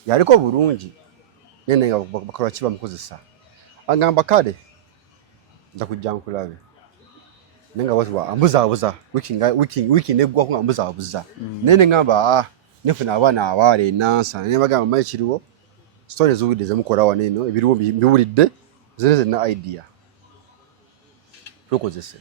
yaliko bulungi nene nga bakora kiba mukozesa agamba kale nza kujja nkulabe nenga wazwa ambuza wiki negwa ku ambuza nene ngamba nefuna abana abale nansa ne bagamba mai kiriwo stories uwide zemukora waneno ebiriwo biwulidde zeneze na idea tukozese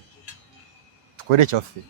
tukwere kyaffe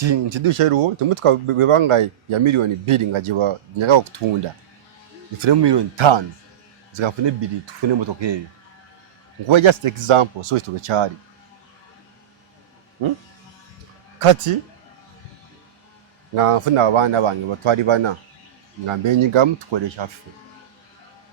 ntidu cheruwo tumutuka bebanga ya milioni 2 ngajiba nyaka okutunda ifune milioni 5 zikafune 2 tufune motoka eyo ngwa just example so ito cyari kati ngafuna abana bange batwari bana ngambe nyigamu tukoresha afi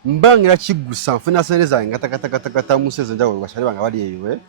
mbangira kigusa mfuna sereza ngata museze ndawo bashari banga bali yewe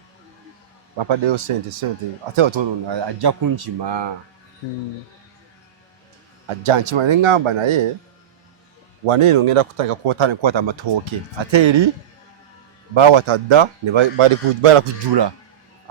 bapade yo sente ate watono ajja kunchima ajja nchima ngamba naye waneno ngenda kutanga kwata amatoke ateri bawatadda ne bali kujula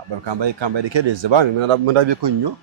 bakamba erekereze bami mundabye nnyo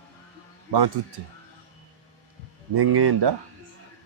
bantutte nengenda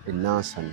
enansana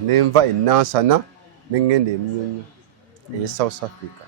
nenva enansana nengenda emunyonyo e South Africa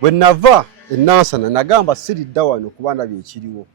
when nava enansana nagamba siri dawano kubanda byekiriwo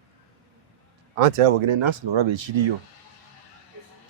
anti yabo gene nansana orabe ekiriyo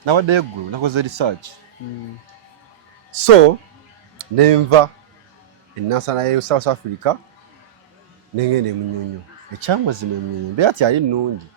nawadde eggulu nakoze research so nenva enansana ya South Africa nengene munyonyo ekyamazima emiyimbe ati ali nnungi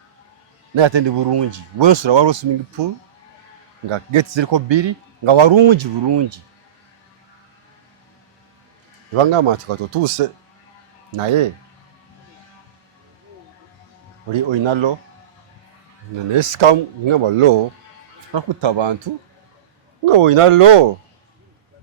naye ate ndi bulungi wensula waliwo swimming pool nga gate ziriko bbiri nga walungi bulungi ebangamba nti kati otuuse naye oli olina lo naye sikamu ngamba lo nakutta abantu nga olina lo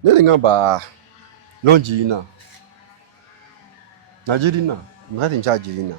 naye ngamba lo ngiina nagirina ngati nkyagirina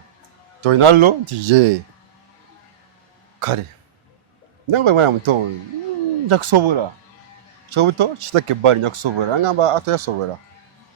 tolina lo nti ye kale nangwe mwana muto nja kusobola kyobuto kiteke ebbali nja kusobola nangamba atoyasobola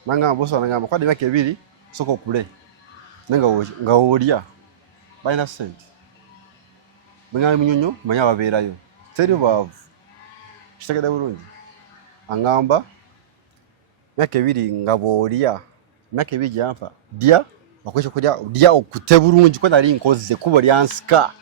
nangamba bosa nangamba kwadi emyaka 2 soko okule nga olya balina sente bangamba munyonyo manya ababeerayo teri baavu kitegedde bulungi angamba emyaka 2 nga bwolya emyaka 2 gyampa dya wakwesha kulya dya okute bulungi ko nali nkoze kubo lyansika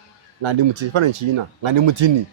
nga ndi mutini fana nkiina nga ndi mutini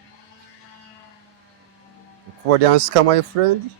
kubo lyansika my friend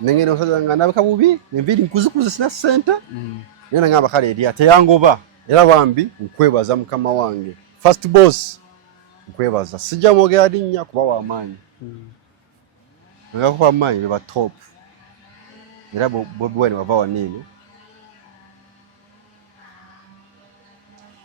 nengene omusajja nga ndabika bubi enviiri nkuzikuze sina sente nena ngamba kale erya teyangoba era bambi nkwebaza mukama wange first boss nkwebaza sijja mwogera linnya kuba w'amaanyi nga kuba amaanyi beba top era Bobi Wine wava wanino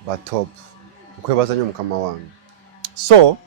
ba top nkwebaza nnyo mukama wange so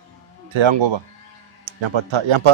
teyangoba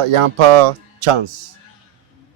yampa chance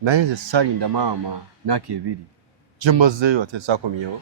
naye nze salinda maama myaka 2 gimazeeyo ate saakomyewo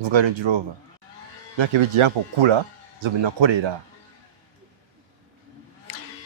nvuga Range Rover myaka 2 yampa okula nze bwe nakolera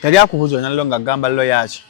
tali akubuza nalo nga gamba lo yaki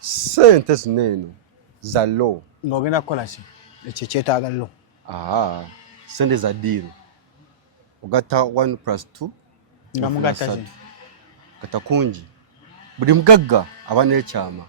sente zineeno za lo ng'ogenda kukola ki ekyo kyetaaga lo sente za diiro ogatta 1+2 nga mugatta ki kata kungi buli mugagga aba n'ekyama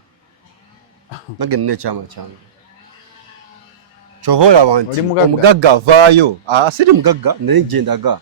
nange nina ekyama kyange kyova olaba nti omugagga avaayo siri mugagga naye gyendaga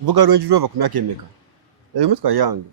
nvuga Range Rover ku myaka emeka eyo motoka yange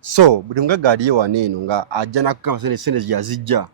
so buli mugagga aliyo waneeno nga ajja nakugamba sente gyazijja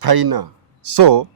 talina so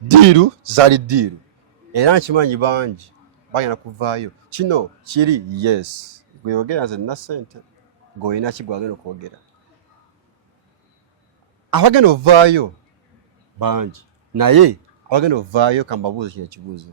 diiru zaali diiru era nkimanyi bangi bagenda kuvaayo kino kiri yes gweyogera nze nina sente gwolina kigwagenda okwogera abagenda ovaayo bangi naye abagenda ovaayo kambabuuzo kino ekibuuzo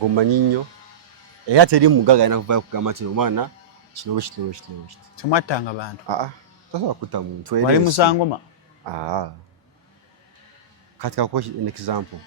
gomanyi nnyo era teri mugagga alina kuvaayo kugamba nti omwana kino bwe kino temwattanga bantu tosobola kutta muntu wali musangoma kati kakuwa an example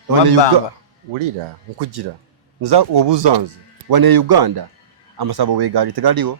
wulira nkugira nza obuuza nze wane Uganda amasabo weegaali tegaliwo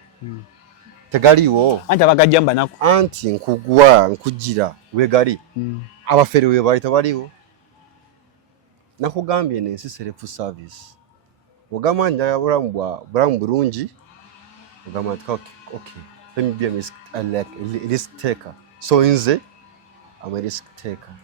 anti abagajja mbanaku anti nkugira weegaali abafere weebali tebaliwo nakugambye n'ensi self service ogamba njagala bulamu bulungi ogamba nti okay let me be a risk taker so nze I'm a risk taker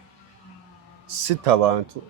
sita bantu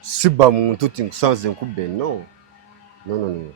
siba muntu ti nkusanze nkubbe no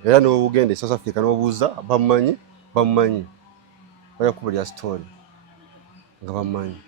era n'obugende South Africa n'obuuza bamanyi baya kubulya story nga bamanyi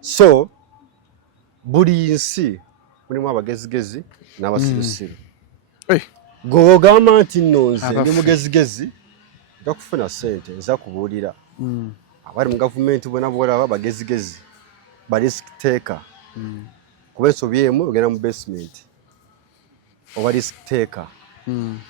so buli nsi mulimu abagezigezi n'abasirusiru gwogamba nti nno nze ndi mugezigezi nja kufuna sente nza kubuulira abali mu gavumenti bona bolaba bagezigezi ba risk taker kuba ensobyemu ogenda mu basement oba risk taker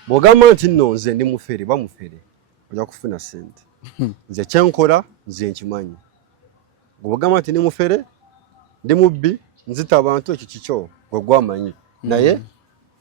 bw'ogamba nti nno nze ndi mufere bamufere ojja kufuna sente nze kyenkola nze nkimanyi bw'ogamba nti ndi mufere ndi mubbi nzita abantu ekyo kikyo gwe gwamanyi naye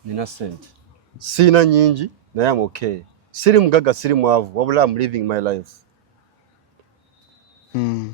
nina sente siina nyingi naye am okay siri mugagga siri mwavu wabula am living my life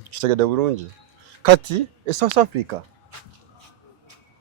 kitegedde bulungi kati South Africa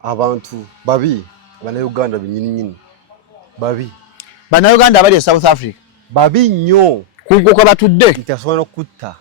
abantu babi Bannayuganda binyininyini babi Bannayuganda abali South Africa babi nnyo kuko batudde nti asobola okutta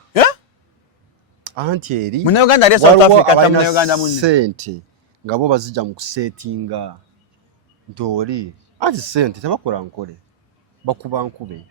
anti eri Munnayuganda ali South Africa ta Munnayuganda munne sente nga bo bazijja mu kusetinga nti oli anti sente tebakola nkole bakuba nkube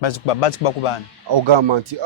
bazikuba kubana ogamba nti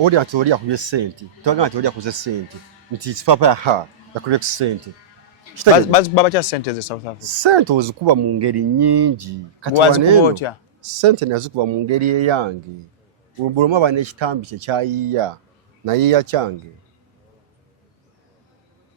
oli ati oli akubye sente twaga nti oli akuze sente nti papa yakubye sente bazikuba bacha sente ze South Africa sente ozikuba mu ngeri nyingi kati waneno sente nazikuba mu ngeri eyange buluma bane ekitambi kye kyayiya nayiya kyange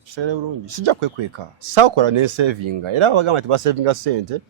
shere bulungi sijja kwekweka sakola ne savinga era abagamba ati ba savinga sente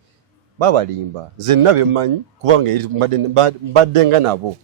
babalimba zenna bemanyi kubanga mbadde nga nabo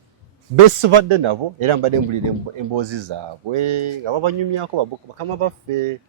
besibadde nabo era mbadde mbulira embozi zaabwe nga babanyumyako bakama baffe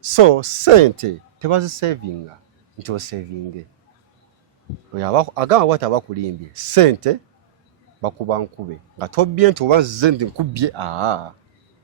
so sente tebazi savinga nti osavinge agamba bwati abakulimbye sente bakuba nkube nga tobbye nti oba nzize ndi nkubye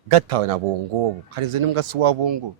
gattawe na bongo obwo kale nze nemugasi wa bongo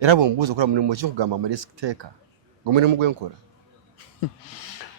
era bwombuuza okola mulimu ki okugamba mu risk taker ngomulimu gwenkola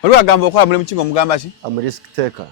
waliwo agamba okola mulimu ki ng'omugamba ki am risk taker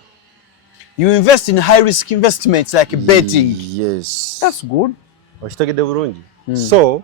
you invest in high risk investments like betting yes that's good okitegedde bulungi so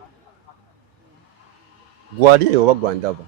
gwali oba gwandaba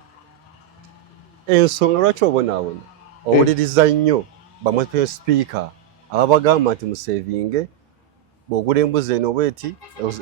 ensonga lwaki obonaabona owuliriza nnyo bamwe speaker ababagamba nti musavinge bw'ogula embuzi eno bweti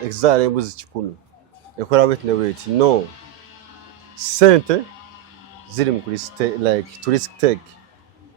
ezaala embuzi 100 ekola bweti ne bweti no sente ziri mu like to risk take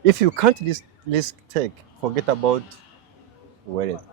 if you can't risk take forget about wealth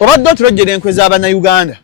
obadde otulojjera enkwe z'abannayuganda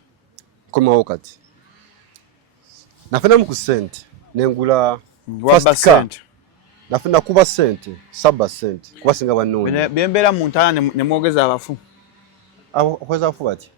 komawo kati nafuna ku sente nengula sente nafuna kuba sente saba sente kubasinga bannoonya byembeera mu ntaana ne mwogeza abafu okweza abafu bati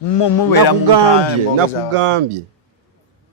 mubeera mu ntaana nakugambye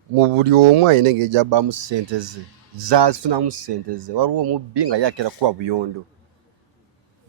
mu buli omu ayina engeri gy'abbaamu sente ze zazifunamu sente ze waliwo omubbi nga yakera kuba buyondo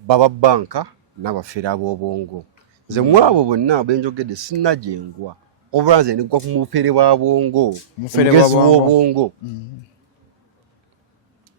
baba banka n'abafeera ab'obwongo nze mwabo bonna benjogedde sinna gyengwa obula nze nigwa ku mufere bwa bwongo omugezi w'obwongo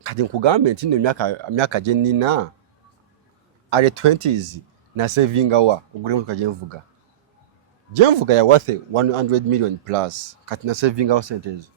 kati nkugambe nti nno emyaka gye nnina ale 20s nasevinga wa ogula emotoka gyenvuga ya worth 100 million plus kati nasevinga wa sente ezo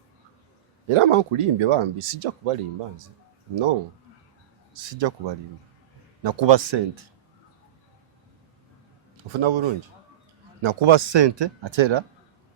era amanyi kulimbye bambi sijja kubalimba nze no sijja kubalimba nakuba sente ofuna bulungi nakuba sente ate era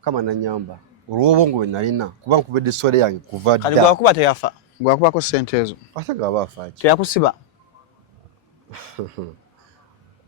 kama nanyamba olw'obwongo bwe nalina kuba nkubedde sole yange kuva dda kati bwakuba teyafa bwakubako sente ezo ate nga baafa ki teyakusiba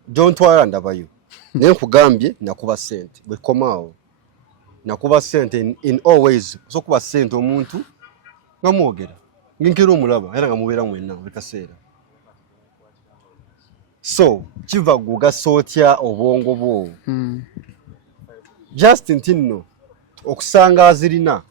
gyontwala ndabayo naye nkugambye nakuba sente bwekomaawo nakuba sente in always so kuba sente omuntu nga mwogera nginkira omulaba era nga mubeera mwenna buli kaseera so kiva gugasa otya obwongo bwo just nti nno okusanga azirina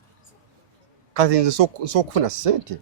kati nze sokufuna sente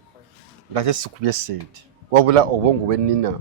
nga tesikubye sente wabula obwongo bwe nnina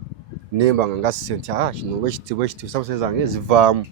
nemba nga sente kino bwekiti sente zange zivaamu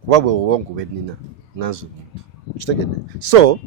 kuba bwe obwongo bwe nnina nanze omuntu kitegedde so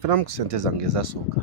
funamu ku sente zange ezasooka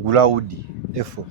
gula Audi F4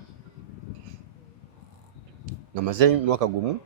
nga maze mwaka gumu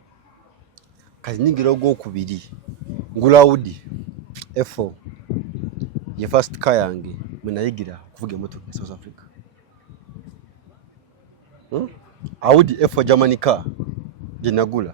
kati nyingira ogwokubiri ngula Audi F4 ye first car yange mwenayigira kuvuga emotoka e South Africa Audi F4 German car gyenagula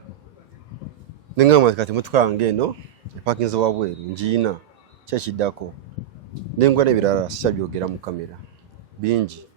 nengamba kati emotoka yange eno epakinze wabweru njiina kyekiddako nengwa n'ebirala sikyabyogera mu kamera bingi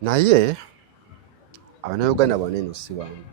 naye Abannayuganda banene si bangu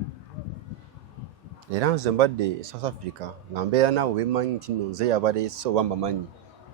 era nze mbadde South Africa nga mbeera nabo bemanyi nti nno nze yabaleese oba mbamanyi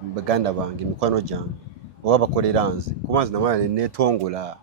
baganda bange mikwano gyange oba bakolera nze kuba nze namala neetongola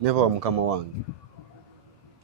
neva wa mukama wange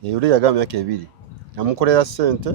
eyuli yagamba myaka 2 namukolera sente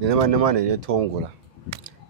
nemana neetongola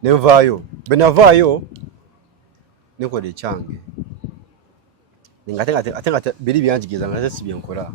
nenvaayo benavaayo nekola ekyange ate nga biri byanjigiriza nga si byenkola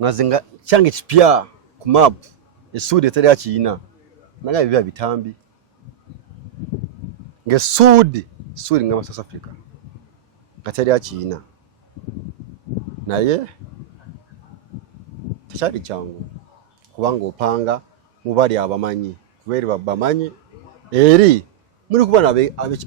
nga kyange kipya ku map esuudi eteri akiina naga bibya bitambi ngesuudi nga South Africa nga teri akiina naye tekyali kyangu kubanga opanga mubali abamanyi kubeeri babamanyi eri muri kubona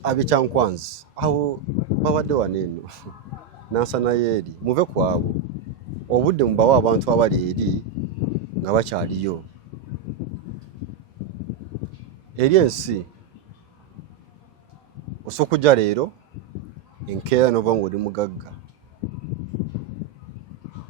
abekyankwanzi abo babadde waneno nansana yeeri muve kwabo obudde mubawa abantu abali eri nga bakyaliyo eri ensi osobola okujja leero enkeera nova ng'oli mugagga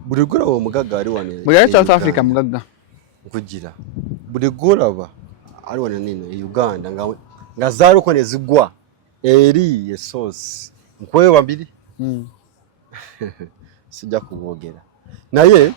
buli gwolaba omugagga ali wano buli South Africa mugagga nkujjira buli gwolaba ali wano nino e Uganda nga zaaluko ne zigwa eri esoosi nkwewa mbiri sijja kubwogera naye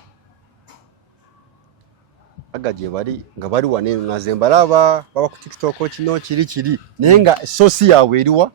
aga gye bali nga bali wano nga ze mbalaba baba ku TikTok kino kiri naye nga esoosi yaabwe eriwa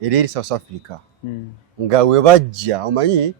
eri South Africa nga we bajja omanyi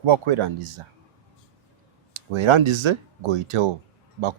kuba kwerandiza weerandize goyitewo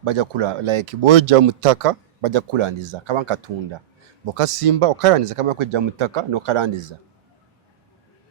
bajja kula like bojja mu ttaka bajja kulandiza kaba katunda bokasimba okalandiza kama kwejja mu ttaka n'okalandiza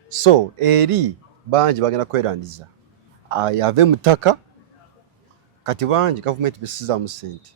so eri bangi bagenda kwerandiza yave mu ttaka kati bangi government bisiza mu sente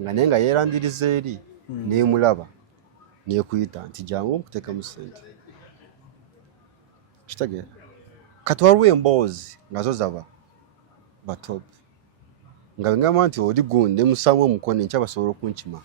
nga naye nga yeerandiriza eri neemulaba neekuyita nti jangu nkuteeka mu sente kitegeera kati waliwo emboozi nga zo zaba batop nga bengamba nti oli gunde musamu omukono enkya basobola okunkima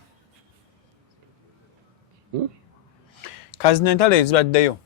kazino entalo ezibaddeyo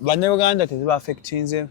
bannayuganda teziba affectinze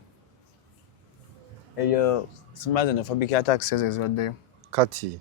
eyo xenophobic attacks ezo ezibaddeyo kati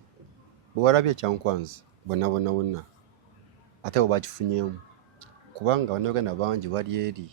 bwewalabye ekyankwanzi bonna ate bwe bakifunyemu kubanga bannayuganda bangi bali eri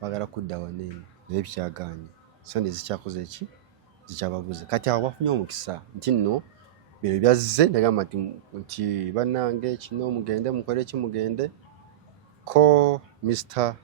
bagala kudda waneeno naye bikyagaanye sente zikyakoze eki zikyababuze kati awo bafunye omukisa nti nno bino byazze nagamba nti bannange kino mugende mukole eki mugende ko Mr.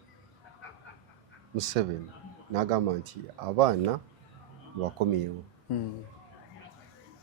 Museveni n'agamba nti abaana bakomyewo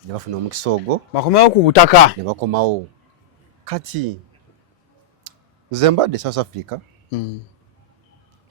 ne bafuna omukisa ogwo bakomewo ku butaka ne bakomawo kati nze mbadde South Africa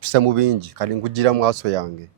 tuse mu bingi kali nkujjira mu aso yange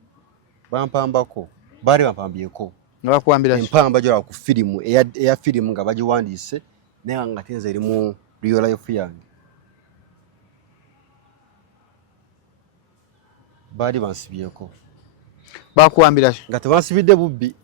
bampambako baali bampambyeko nga bakuwambira empamba gyola ku firimu eya firimu nga bagiwandiise naye nga tenze eri mu real life yange baali bansibyeko bakuwambira nga tebansibidde bubbi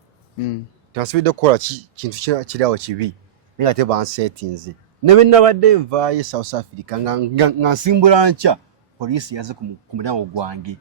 tebansibidde kukola kintu kiriawo kibi naye nga tebansetinze ne bwe nabadde nvaayo South Africa nga nsimbula nkya poliisi yaze ku mulyango gwange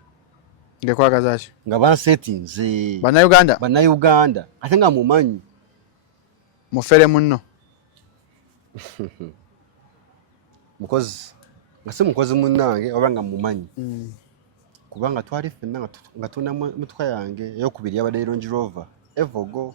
ngekwagazaki nga bansetinze bannayuganda ate nga mumanyi mufere munno mukozi nga si mukozi munnange oba nga mumanyi kubanga twali ffenna nga tuna motoka yange eyokubiri yabadde Range Rover Evogo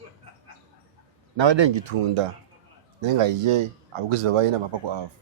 nabadde ngitunda naye nga ye abaguzi bebalina bapako afu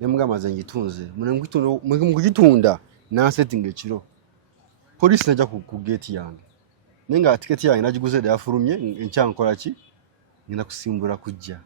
nemugamba ze ngitunze mu kugitunda nansetinga ekiro poliisi najja ku geeti yange naye nga tiketi yange nagiguze dde yafulumye enkyankola ki ngenda kusimbula kujja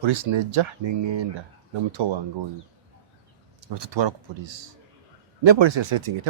poliisi nejja neŋŋenda namuto wange oyo netutwala ku poliisi ne poliisi esetting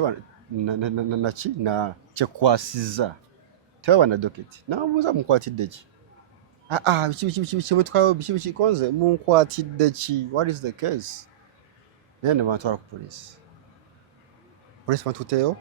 naki na kyekwasiza tebaba na doketi namubuuza munkwatidde ki biki konze munkwatidde ki what is the case naye ne bantwala ku poliisi bantuteyo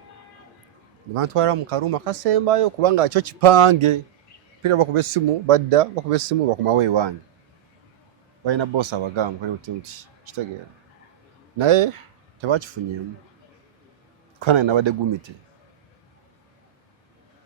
ne bantwala mu karuuma kasembayo kubanga kyo kipange pira bakuba essimu badda bakuba essimu bakomawo ewange balina boosi abagamba nti kitegeera naye tebakifunyemu kana nabadde gumite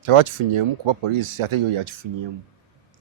tebakifunyemu kuba poliisi ate yo yakifunyemu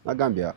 nagambye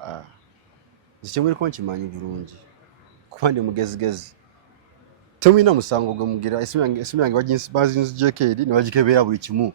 zikimuliko nkimanyi bulungi kuba ndi mugezigezi temulina musango gwe mugira esimu yange bazinzijeko eri ne bagikebera buli kimu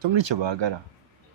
temuli kye baagala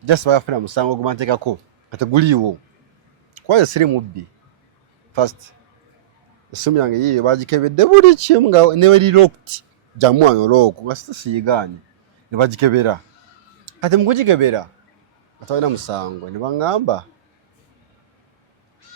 just bagafuna musango gwe banteekako nga teguliiwo kuba siri mubbi first esimu yange yiyo bagikebedde buli kimu nga neweri locked jamwano loko nga sitasiyigaane ne bagikebera kati mukugikebera nga talina musango ne baŋŋamba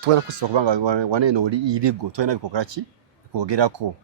tugenda kusiba kubanga waneeno oli irigo tolina bikokola ki bikwogerako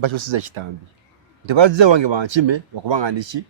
bakyusiza ekitambi nti bazze wange bankime okubanga ndiki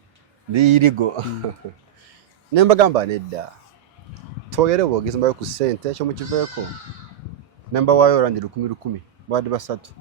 ndi irigo ne mbagamba nedda twogere bwogezi mbayo ku ssente ekyo mukiveeko ne mbawaayo olandi 1,000 baadde basatu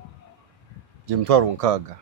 gye 6,000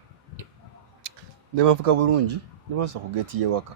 ne bafuka bulungi ne basa ku gate ye waka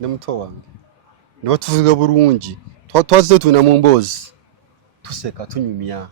ne muto wange ne batuvuga bulungi twaze tuna mu mbozi tuseka tunyumya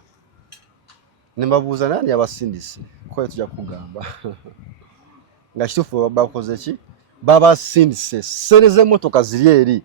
ne mbabuuza nani abasindise ko tujja kugamba nga kitufu bakoze ki baba sindise sereze motoka ziri eri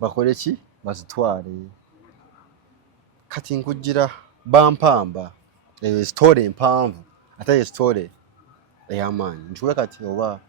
bakole ki bazitware kati nkugira bampamba story empanvu ate story ey'amaanyi ntuwe kati oba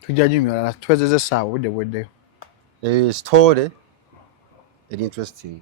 tujja jimya twezeze sawa budde story eri interesting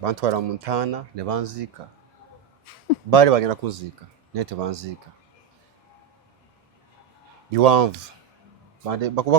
bantwara mu ntaana ne banziika bali bagenda kunziika naye tebanziika biwanvu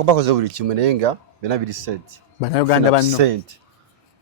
bakoze buli kimwe naye nga byonna biri sente bannayuganda banno sente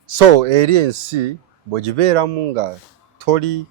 so eri ensi bwegibeeramu nga toli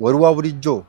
wali wa bulijjo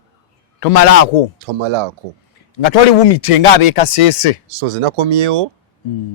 tomalaako nga toli bumite ng'abeekasese so ze nakomyewo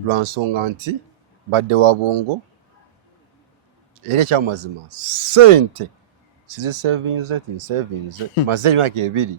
lwa nsonga nti badde wa bongo era ekyamazima sente sizisevinze tinsevinze maze emyaka ebiri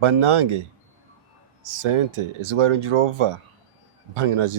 bannange sente ezigwa Range Rover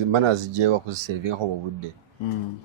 banazijewa kuzisevingako obudde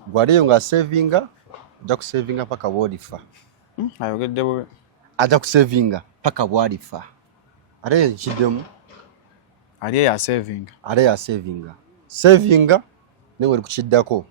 gwaliyo nga sevinga ajja kusevinga paka bwolifa ayogedde bwe ajja kusevinga paka bwalifa ate nkiddemu ali ya saving ate ya sevinga newe eri kukiddako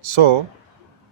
so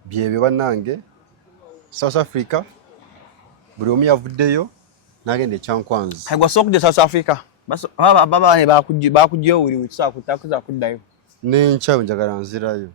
byebyo bannange South Africa buli omu yavuddeyo n'agenda ekyankwanzi aigwa okujja South Africa baba bakujjayo buli wiki kuddayo n'enkyawe njagala nzirayo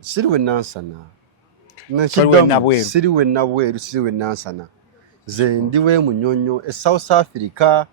siri we nansana siri we nabweru siri we nansana ze ndiwe munyonyo e South Africa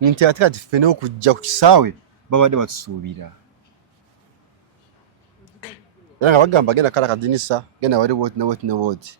nti ate kati ffene okujja ku kisaawe babadde batusuubira era nga bagamba genda kala kadinisa genda wali woti ne woti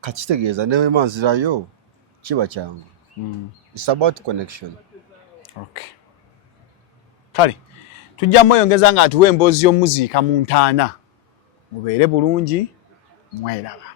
kakitegeeza ne manzirayo kiba kyangu it's about connection. Okay, kale tujja mweyongeza nga atuwa emboozi y'omuziika mu ntaana mubeere bulungi mweraba.